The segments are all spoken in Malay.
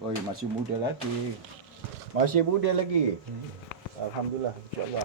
Oh, masih muda lagi. Masih muda lagi. Alhamdulillah, insya-Allah.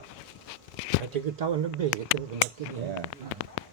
3 tahun lebih kita penyakit ni. Ya.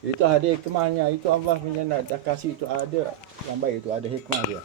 Itu ada hikmahnya. Itu Allah punya dah kasih itu ada yang baik itu ada hikmah dia.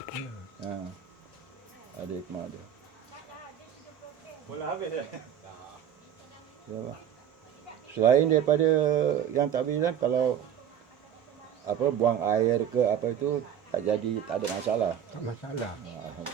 Ha. Ada hikmah dia. Bola habis dah. Ya. Selain daripada yang tak bilang kalau apa buang air ke apa itu tak jadi, tak ada masalah. Tak masalah. Ha,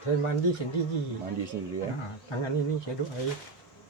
Saya mandi sendiri. mandi sendiri ya. Tangan ini saya duk air,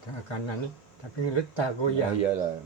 tangan kanan ni. Tapi ni letak goyang. Iyalah.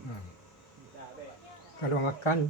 Kalau makan,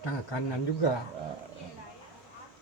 tangan kanan juga.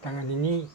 Tangan ini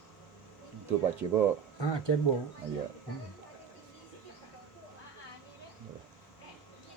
Itu pak cebok. cebok. Ya.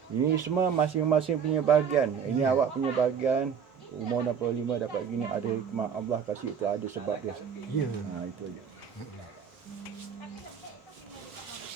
Ini semua masing-masing punya bahagian. Ini awak punya bahagian. Umur 65 dapat gini ada hikmah Allah kasih itu ada sebab dia. Ya. Itu aja.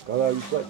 Kalau ikut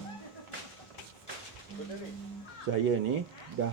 saya ni dah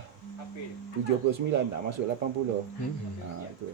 79 tak masuk 80. Itu.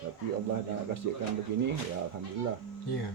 Tapi Allah dah kasihkan begini, ya alhamdulillah. Ya.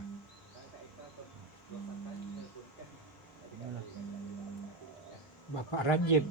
Bapak Rajib.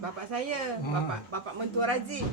Bapak saya, bapak mentua Razif.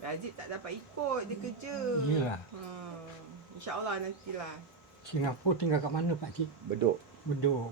Razif tak dapat ikut dia kerja. Iyalah. InsyaAllah nantilah. Singapura tinggal kat mana Pak Cik? Bedok. Bedok.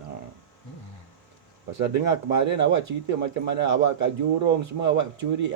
Pasal dengar kemarin awak cerita macam mana awak kat Jurong semua awak curi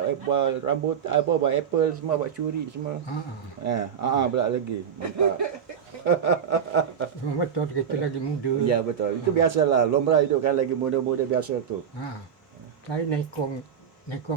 rambut apa buat apple semua awak curi semua. Pula lagi. Mantap. Memang betul kita lagi muda. Ya betul. Itu biasalah. Lumrah itu kan lagi muda-muda biasa tu. Saya naikong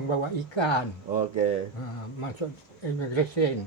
bawa ikan. Okey. Masuk immigration.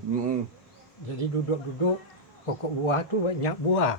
Jadi duduk-duduk pokok buah tu banyak buah.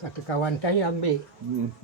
Kata kawan saya ambil.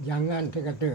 Jangan dia kata.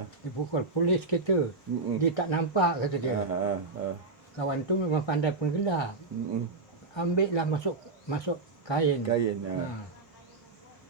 Dia pukul polis kita. Dia tak nampak kata dia. Kawan tu memang pandai penggelar. Ambillah masuk kain. Kain.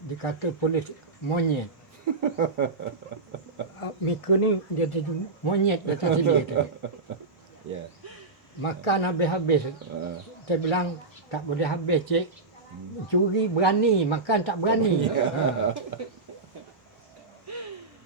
Dia kata polis monyet. Mika ni dia jadi monyet kata dia. Ya. Makan habis-habis. Saya bilang tak boleh habis cik. Curi berani, makan tak berani.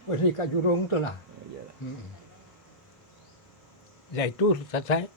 Pergi kat Jurong tu lah. Dah itu saya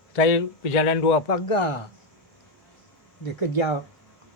berjalan 2 pagar. Dia kejar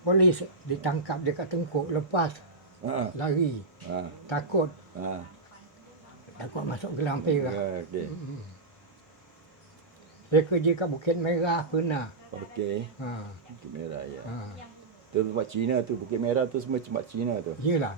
polis, ditangkap dekat Tengkuk, lepas lari. Takut. Takut masuk Gelang Perak. Okey. Saya kerja kat Bukit Merah pernah. Okey. Ha. Bukit Merah ya. Tu tempat Cina tu, Bukit Merah tu semua tempat Cina tu. Iyalah.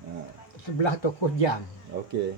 Sebelah toko jam. Okey.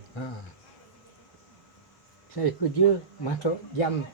Saya kerja masuk jam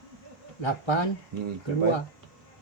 8,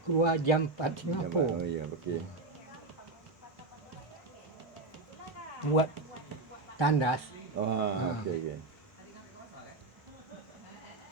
keluar jam 4 Singapura. Oh ya, okey. Buat tandas. Okey.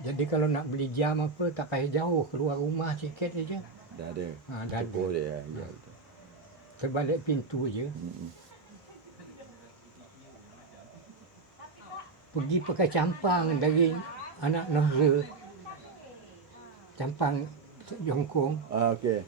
Jadi kalau nak beli jam apa tak payah jauh, keluar rumah sikit saja. Dah ada. Dah ada. Toko dia. Ya. Terbalik pintu je. Pergi pakai campang dari anak Nohra. Campang Jongkong. Okey.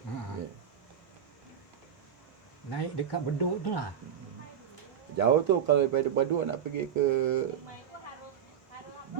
Naik dekat Bedok tu lah. Jauh tu kalau daripada Baduk nak pergi ke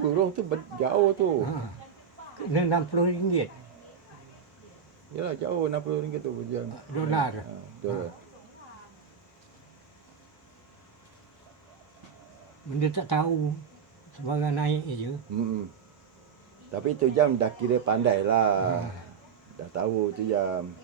Jurong tu jauh tu. Kena RM60. Yalah jauh RM60 tu berjam. Dolar. Betul. Benda tak tahu. Sebarang naik je. Tapi tu jam dah kira pandai lah. Dah tahu tu jam.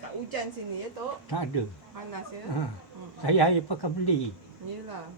Tak hujan sini ya Tok? Tak ada. Panas ya? Saya air pakai beli. Yelah.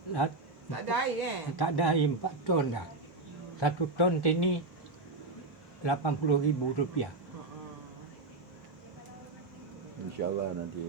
Tak ada air Tak ada air 4 ton dah. 1 ton sini RM80,000. InsyaAllah nanti.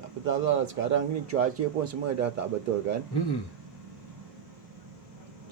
Tak betul lah. Sekarang ni cuaca pun semua dah tak betul kan.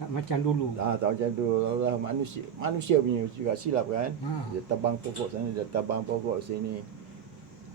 Tak macam dulu. Tak macam dulu. Allah manusia punya juga silap kan. Dia tebang pokok sana, dia tebang pokok sini.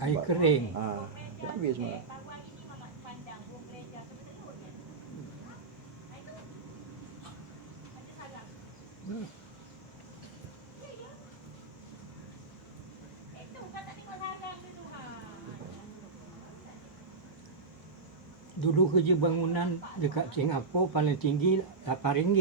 Air kering. Habis semua. Dulu kerja bangunan dekat Singapura paling tinggi RM8.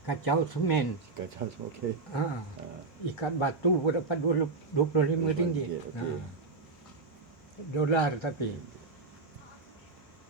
Kacau semen. Kacau semua okey. Ikat batu pun dapat RM25. Okey. Dolar tapi.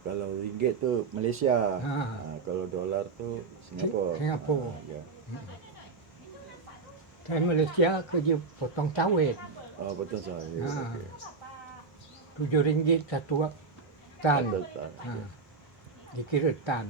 Kalau ringgit tu Malaysia. Ha. Kalau dolar tu Singapura. Singapura. Ya. Saya Malaysia kerja potong sawit. Betul saya. RM7 satu tan. Betul tak. Dikira tan.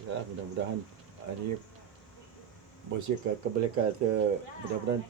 Ya, mudah-mudahan hari bosnya boleh kata mudah-mudahan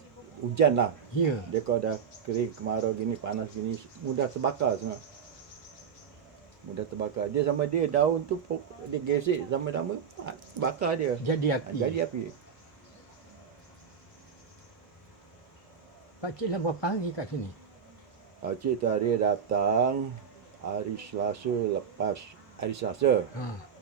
hujan lah. Ya. Dia kalau dah kering kemarau gini, panas gini, mudah terbakar semua. Mudah terbakar. Dia sama dia daun tu dia gesek lama-lama bakar dia. Jadi api. Jadi api. Pak Cik dah berapa hari kat sini? Pakcik tu hari datang hari Selasa lepas hari Selasa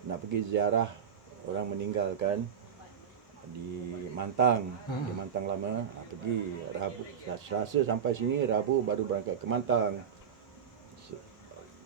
nak pergi ziarah orang meninggal kan di Mantang, di Mantang lama. Pergi Rabu Selasa sampai sini, Rabu baru berangkat ke Mantang.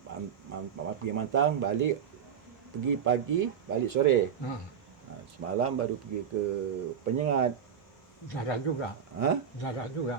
Pergi Mantang, balik pergi pagi, balik sore. Semalam baru pergi ke Penyengat. Zarah juga. Zarah juga.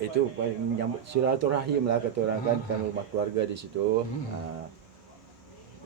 Itu menyambut silaturahim lah kata orang kan rumah keluarga di situ.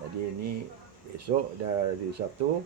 Jadi ini besok dari Sabtu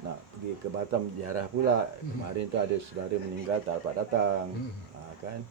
nak pergi ke Batam ziarah pula. Kemarin tu ada saudara meninggal tak dapat datang. Kan.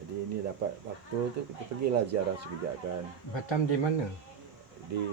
Jadi ini dapat waktu tu kita pergilah ziarah sekejap kan. Batam di mana? Di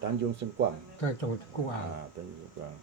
Tanjung Sengkuang. Tanjung Sengkuang. Tanjung Sengkuang.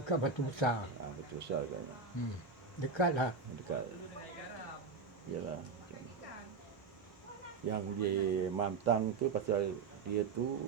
Dekat Batu Besar. Batu Besar kan. Dekat lah. Dekat. Yalah. Yang di Mantang tu pasal dia tu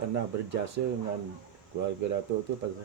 pernah berjasa dengan keluarga Datuk tu pasal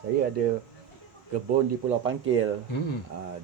saya ada kebun di Pulau Pangkil.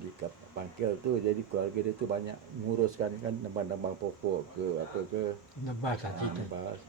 Di Pangkil tu jadi keluarga dia tu banyak menguruskan kan nembang-nembang pokok ke apa ke. Nebas lah cerita. Nebas.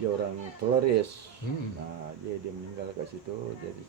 Dia orang Flores. Dia meninggal kat situ. Jadi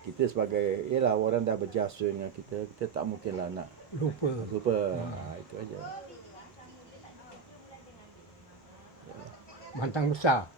kita sebagai ialah orang dah berjasa dengan kita tak mungkinlah nak lupa. Itu aja. Mantang besar.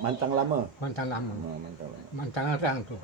Mantang lama. Mantang lama. Mantang lama. Mantang arang tu.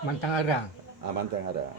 Mantang arang. Mantang arang.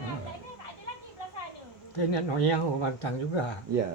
Saya nak noyang orang Mantang juga. Ya.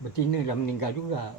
Betina dah meninggal juga.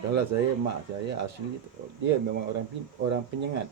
Kalau saya, mak saya asli dia memang orang Penyengat.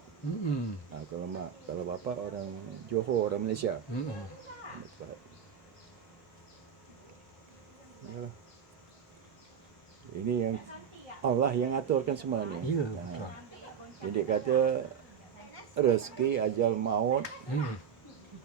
Kalau mak, kalau bapa orang Johor, orang Malaysia. Ini yang Allah yang aturkan semua ni. Ya. Jadi kata rezeki, ajal, maut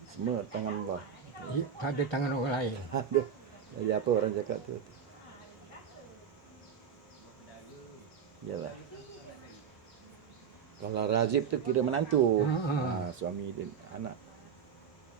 semua tangan Allah. Tak ada tangan orang lain. Ada. Jadi apa orang cakap tu? Yalah. Kalau Razib tu kira menantu. Suami dan anak.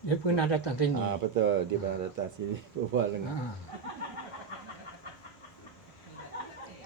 Dia pernah datang sini. Betul, dia pernah datang sini berbual dengan.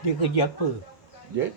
Dia kerja apa? Dia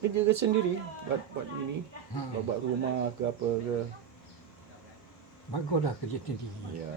kerja sendiri buat ini. Buat rumah ke apa ke. Baguslah kerja sendiri. Ya.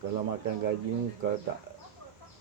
Kalau makan gaji ni kalau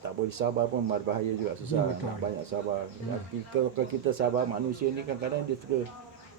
tak boleh sabar pun berbahaya juga, susah. Ya, Banyak sabar. Tapi kalau kita sabar, manusia ni kadang-kadang dia suka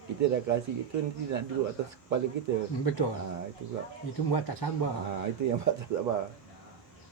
kita dah kasih itu nanti nak duduk atas kepala kita. Betul. Itu pula. Itu buat tak sabar. Itu yang buat tak sabar.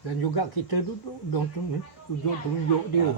Dan juga kita duduk dong tunjuk dia.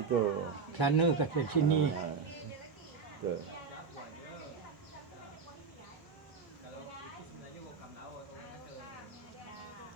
Itu. Sana kata sini. Betul.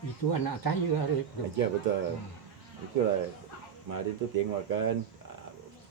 Itu anak saya hari itu. Ya betul. Itulah kemarin tu tengok kan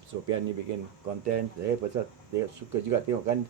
Sofian ni bikin konten, saya pasal suka juga tengok kan.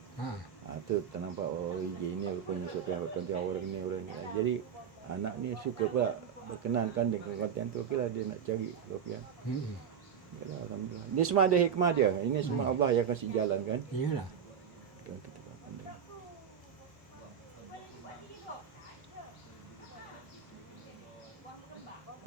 Tu tak nampak ini rupanya Sofian buat konten orang ni. Jadi anak ni suka pula berkenan kan dengan konten tu. Okeylah dia nak cari Sofian. Yalah, alhamdulillah. Ini semua ada hikmah dia. Ini semua Allah yang kasih jalan kan. Iyalah.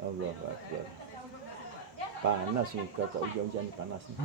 Allah Akbar. Panas ni, kalau tak hujan-hujan ni panas ni.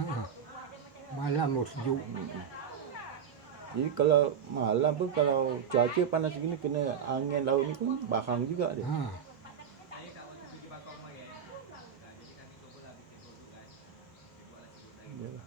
Malam sejuk. Jadi kalau malam pun kalau cuaca panas begini kena angin laut ni pun bahang juga dia. Ha. Yalah.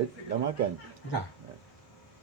Dah makan? Dah.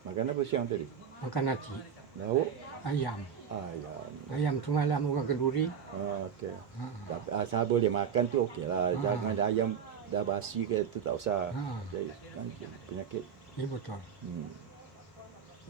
Makan apa siang tadi? Makan nasi. Lauk? Ayam. Ayam. Ayam semalam orang kenduri. Okey. Ha. Tapi asal boleh makan tu okey lah. Jangan ayam dah basi ke tu tak usah. Ha. Jadi kan penyakit. Ya betul.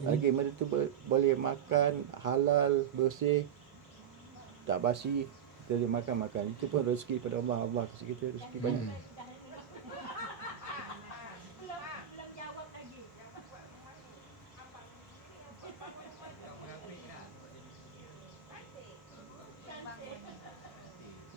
Lagi mana tu boleh makan halal, bersih, tak basi, kita boleh makan. Itu pun rezeki pada Allah. Allah kasi kita rezeki banyak.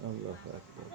Allah Akbar.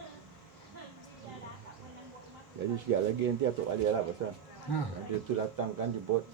Jadi sekejap lagi nanti atuk balik lah pasal Ha. dia tu datang kan jemput.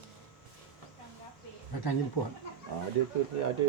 Datang jemput. Dia tu ada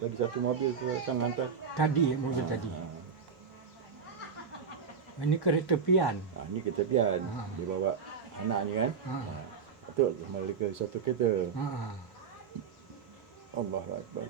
lagi satu mobil tu datang hantar. Tadi mobil tadi. Ini kereta pian. Ni ketepian. Dia bawa anak ni kan. Atuk mereka satu kereta. Ha. Allah Akbar.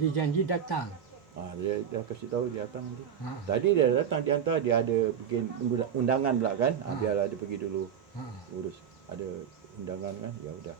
Dia janji datang. Dia dah kasih tahu dia datang nanti. Ha. Tadi dia datang dia hantar, dia ada bikin undangan pula kan. Biarlah dia pergi dulu Ha. urus. Ada undangan kan. Ya sudah.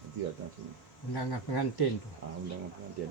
Nanti datang sini. Undangan pengantin tu. Undangan pengantin.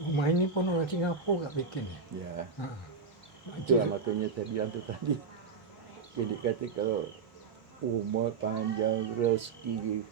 Rumah ini pun orang Singapura kat bikin. Ya. Ha. Itulah makanya saya bilang tu tadi. Dia kata kalau umur panjang, rezeki,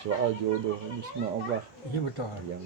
soal jodoh ini semua Allah Ya betul. yang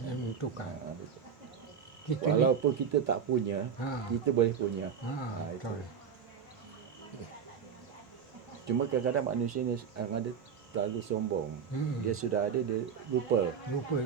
Yang menentukan. betul. Kita ni. Walaupun kita tak punya, kita boleh punya. Ha. Itu. Betul. Cuma kadang-kadang manusia ni yang ada terlalu sombong. Dia sudah ada, dia lupa. Lupa.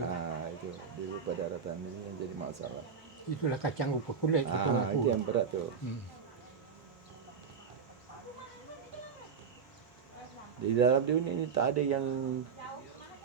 Itu. Dia lupa daratan ini yang jadi masalah. Itulah kacang rupa kulit. Itu yang berat tu. Di dalam dunia ni tak ada yang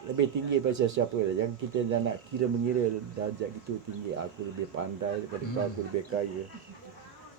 lebih tinggi daripada siapa lah. Yang kita dah nak kira-mengira darjat itu tinggi. Aku lebih pandai daripada kau, aku lebih kaya.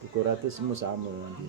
Pukul rata semua sama nanti.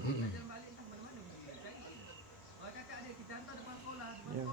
Ya.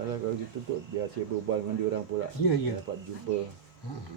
Kalau gitu tu biar saya berbual dengan diorang pula. Ya, ya. Dapat jumpa.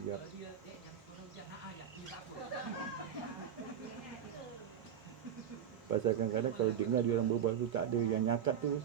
Ya. Pasal kadang-kadang kalau dengar diorang berbual tu tak ada yang nyakat tu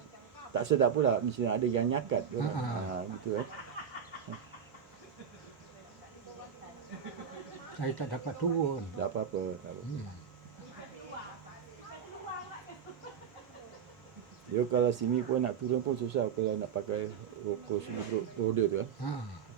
tak sedap pula. Misalnya ada yang nyakat diorang. Gitu Saya tak dapat turun. Tak apa-apa. Dia kalau sini pun nak turun pun susah kalau nak pakai kursi roda tu.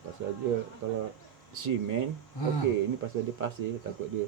Pasal dia kalau simen, okey, ini pasal dia pasir, takut dia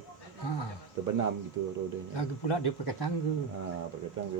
terbenam gitu rodanya. Lagi pula dia pakai tangga. Pakai tangga.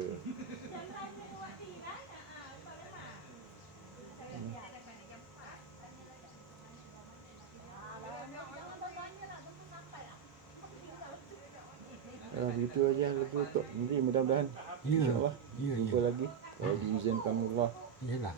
Begitu aja lagu untuk nanti mudah-mudahan insya-Allah jumpa lagi kalau diizinkan Allah. Iyalah.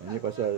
Ini pasal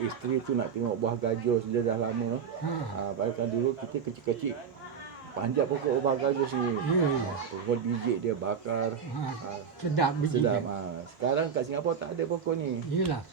isteri tu nak tengok buah gajus dia dah lama. Pasal dulu kita kecil-kecil panjat pokok buah gajus ni. Pokok biji dia bakar. Sedap biji dia. Sekarang kat Singapura tak ada pokok ni. Iyalah.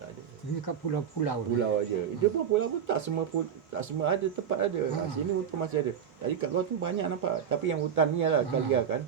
Tak ada. Ini kat pulau-pulau. Pulau aja. Itu pun pulau pun tak semua ada tempat ada. Sini pun masih ada. Tadi kat luar tu banyak nampak. Tapi yang hutan ni lah Kalia kan.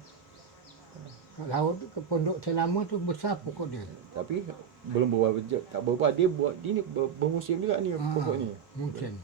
Kat laut ke Pondok Selama tu besar pokok dia. Tapi belum berbuah tak berbuah dia buat ini bermusim juga ni pokok ni. Mungkin.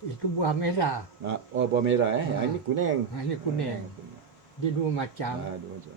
Itu buah merah. Buah merah Ini kuning. Ini kuning. Dia dua macam. Dua macam.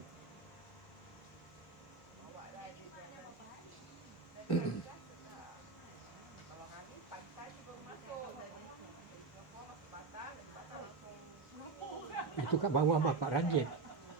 Itu kat bawah Bapak Rajib.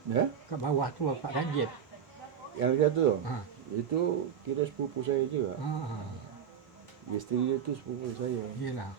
Ya? Kat bawah tu Bapak Rajib. Yang dia tu. Ha. Itu kira sepupu saya juga. Ha. Isteri dia tu sepupu saya. Iyalah.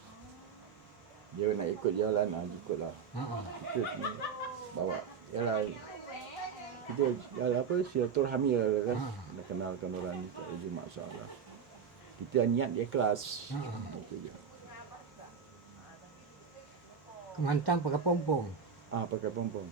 Dia nak ikut jalan, ikutlah. Ha. Kita bawa. Yalah, kita jalan apa, silaturahmi lah kan. Nak kenalkan orang ni, tak ada masalah. Kita niat dia ikhlas. Itu je. Kemantan pakai pompong. Pakai pompong.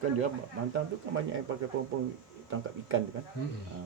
Kan dia Mantang tu kan banyak yang pakai pompong tangkap ikan tu kan.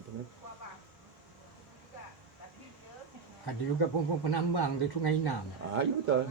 Pakai. Ada juga pompong penambang di Sungai Enam. Ya betul.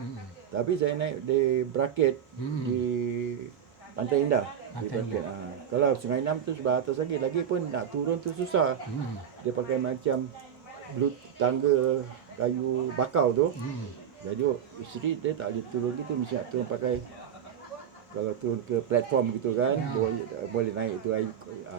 Tapi saya naik di bracket di Pantai Indah. Di Pantai bracket. Kalau Sungai Enam tu sebelah atas lagi pun nak turun tu susah. Dia pakai macam tangga kayu bakau tu. Jadi isteri dia tak boleh turun gitu, mesti nak turun pakai, kalau turun ke platform gitu kan, boleh naik tu air,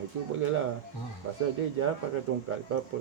itu boleh lah. Pasal dia jalan pakai tongkat ke apa,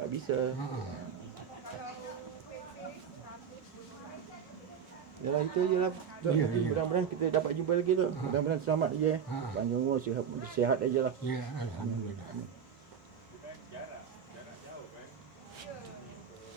tak bisa. Yalah, itu je lah. Ya, Nanti ya. mudah-mudahan kita dapat jumpa lagi tu. Mudah-mudahan selamat je. Panjang umur, sihat aja lah. Ya, alhamdulillah.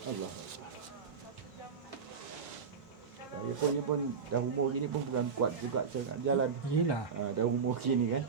Allah. Saya pun dah umur gini pun bukan kuat juga saya nak jalan. Iyalah. Dah umur gini kan.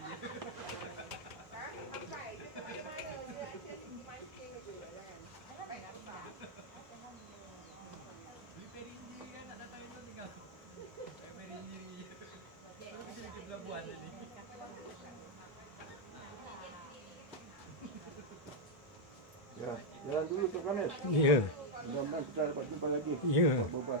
Ya, jalan dulu Tok Kamis. Ya. Mudah-mudahan kita dapat jumpa lagi. Ya. Berbual.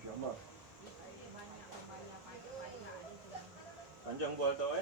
InsyaAllah. Panjang bual tau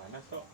panas tok.